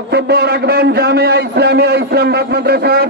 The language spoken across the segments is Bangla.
বক্তব্য রাখবেন জামিয়া ইসলামিয়া ইসলামাবাদ মাদ্রাসার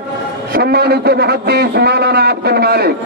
সম্মানিত মুহাদ্দিস মাওলানা আব্দুল মালিক।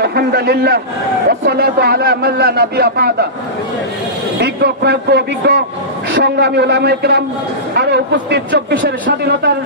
আলহামদুলিল্লাহ ওয়াসসালাতু আলা মান লা নাবিয়্যা বা'দা। বিজ্ঞ প্রজ্ঞ অভিজ্ঞ সংগ্রামী উলামায়ে কেরাম, আরো উপস্থিত 24-এর স্বাধীনতার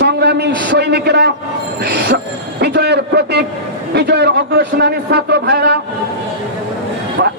সংগ্রামী সৈনিকেরা, বিজয়ের প্রতীক, বিজয়ের অগ্রসেনানী ছাত্র ভাইরা,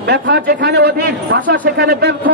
ব্যথা যেখানে অধিক, ভাষা সেখানে ব্যর্থ,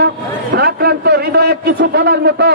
আক্রান্ত হৃদয়ে কিছু বলার মতো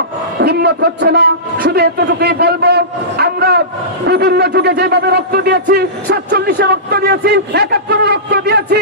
হিম্মত হচ্ছে না। শুধু এতটুকুই বলবো, আমরা বিভিন্ন যুগে যেভাবে রক্ত দিয়েছি, 47-এ রক্ত দিয়েছি, 71-এ রক্ত দিয়েছি,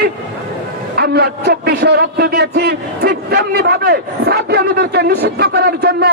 আমরা 24-এ রক্ত দিয়েছি, ঠিক তেমনি ভাবে সাদিয়ানীদেরকে নিষিদ্ধ করার জন্য,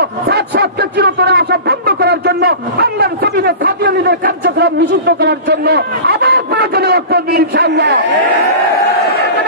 সাতকে চিরতরে আসা বন্ধ করার জন্য, বাংলার জমিনে সাদিয়ানীদের কার্যক্রম নিষিদ্ধ করার জন্য আবার প্রয়োজনে রক্ত দিই ইনশাআল্লাহ।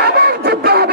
আবার যুদ্ধ হবে।